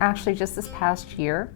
Actually, just this past year,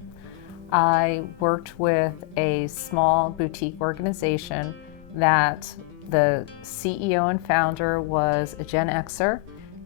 I worked with a small boutique organization that the CEO and founder was a Gen Xer,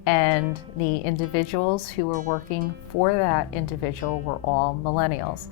and the individuals who were working for that individual were all millennials.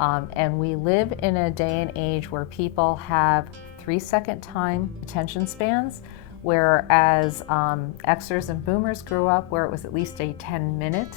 And we live in a day and age where people have 3-second time attention spans, whereas Xers and Boomers grew up where it was at least a 10-minute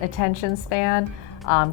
attention span.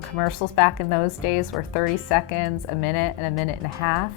Commercials back in those days were 30 seconds, a minute, and a minute and a half.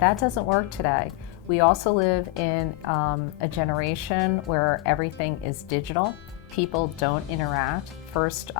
That doesn't work today. We also live in a generation where everything is digital. People don't interact. First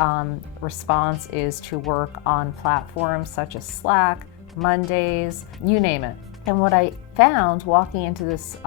response is to work on platforms such as Slack, Mondays, you name it. And what I found walking into this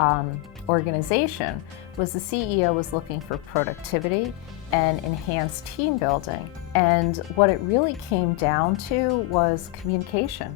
organization was the CEO was looking for productivity and enhanced team building. And what it really came down to was communication.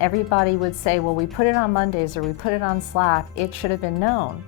Everybody would say, well, we put it on Mondays or we put it on Slack, it should have been known.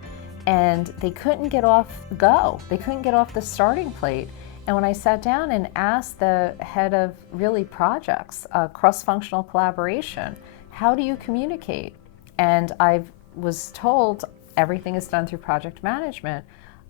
And they couldn't get off go. They couldn't get off the starting plate. And when I sat down and asked the head of really projects, cross-functional collaboration, how do you communicate? And I was told everything is done through project management.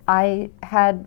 I had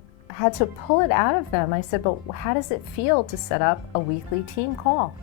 to pull it out of them. I said, but how does it feel to set up a weekly team call?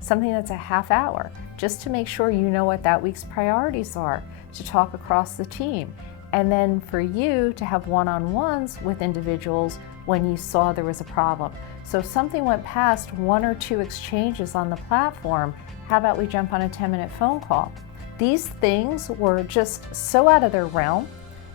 Something that's a half hour, just to make sure you know what that week's priorities are, to talk across the team. And then for you to have one-on-ones with individuals when you saw there was a problem. So if something went past 1 or 2 exchanges on the platform, how about we jump on a 10-minute phone call? These things were just so out of their realm.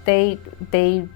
They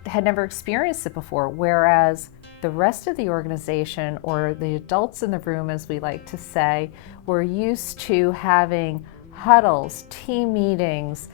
had never experienced it before, whereas the rest of the organization, or the adults in the room, as we like to say, were used to having huddles, team meetings,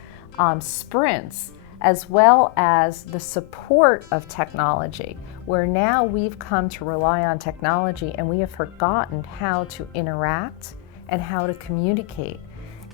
sprints, as well as the support of technology, where now we've come to rely on technology and we have forgotten how to interact and how to communicate.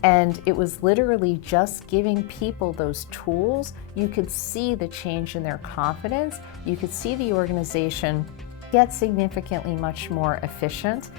And it was literally just giving people those tools. You could see the change in their confidence. You could see the organization get significantly much more efficient.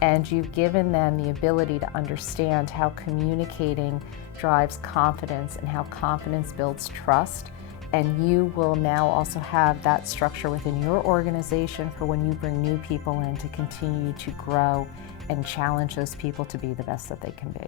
And you've given them the ability to understand how communicating drives confidence and how confidence builds trust. And you will now also have that structure within your organization for when you bring new people in to continue to grow and challenge those people to be the best that they can be.